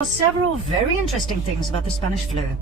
There are several very interesting things about the Spanish flu.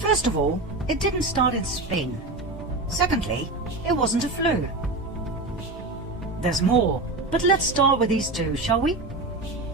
First of all, it didn't start in Spain. Secondly, it wasn't a flu. There's more, but let's start with these two, shall we?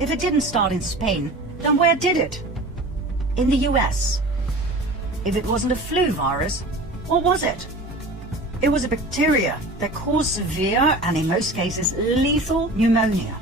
If it didn't start in Spain, then where did it? In the US. If it wasn't a flu virus, what was it? It was a bacteria that caused severe and in most cases lethal pneumonia.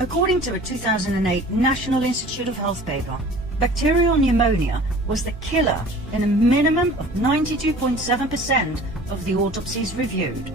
According to a 2008 National Institute of Health paper, bacterial pneumonia was the killer in a minimum of 92.7% of the autopsies reviewed.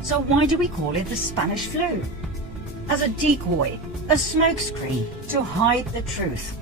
So why do we call it the Spanish flu? As a decoy, a smokescreen to hide the truth.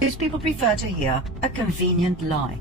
Those people prefer to hear a convenient lie.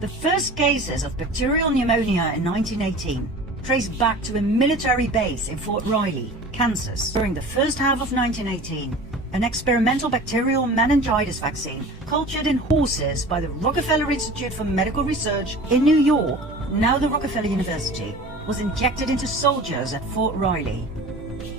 The first cases of bacterial pneumonia in 1918 traced back to a military base in Fort Riley, Kansas. During the first half of 1918, an experimental bacterial meningitis vaccine cultured in horses by the Rockefeller Institute for Medical Research in New York, now the Rockefeller University, was injected into soldiers at Fort Riley.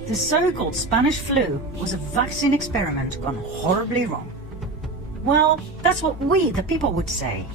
The so-called Spanish flu was a vaccine experiment gone horribly wrong. Well, that's what we, the people, would say.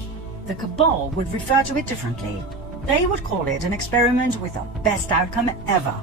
The cabal would refer to it differently. They would call it an experiment with the best outcome ever.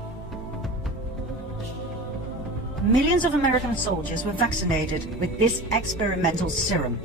Millions of American soldiers were vaccinated with this experimental serum.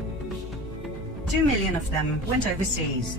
2 million of them went overseas.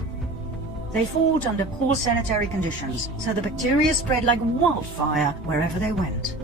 They fought under poor sanitary conditions, so the bacteria spread like wildfire wherever they went.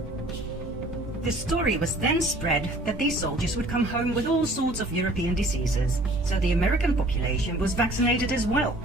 The story was then spread that these soldiers would come home with all sorts of European diseases, so the American population was vaccinated as well.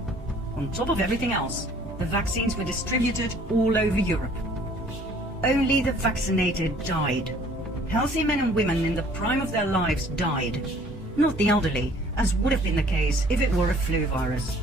On top of everything else, the vaccines were distributed all over Europe. Only the vaccinated died. Healthy men and women in the prime of their lives died, not the elderly, as would have been the case if it were a flu virus.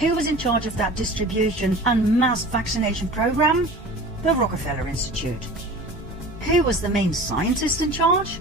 Who was in charge of that distribution and mass vaccination program? The Rockefeller Institute. Who was the main scientist in charge?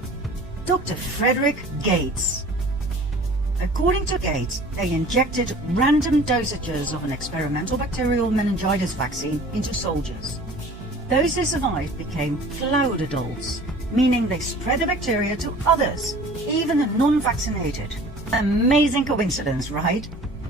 Dr. Frederick Gates. According to Gates, they injected random dosages of an experimental bacterial meningitis vaccine into soldiers. Those who survived became cloud adults, meaning they spread the bacteria to others, even the non-vaccinated. Amazing coincidence, right?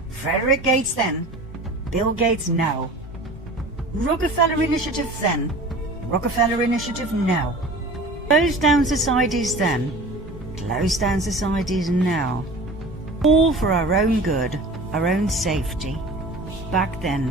Frederick Gates then, Bill Gates now. Rockefeller Initiative then, Rockefeller Initiative now. Close down societies then, close down societies now. All for our own good, our own safety, back then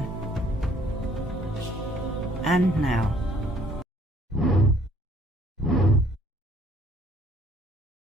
and now.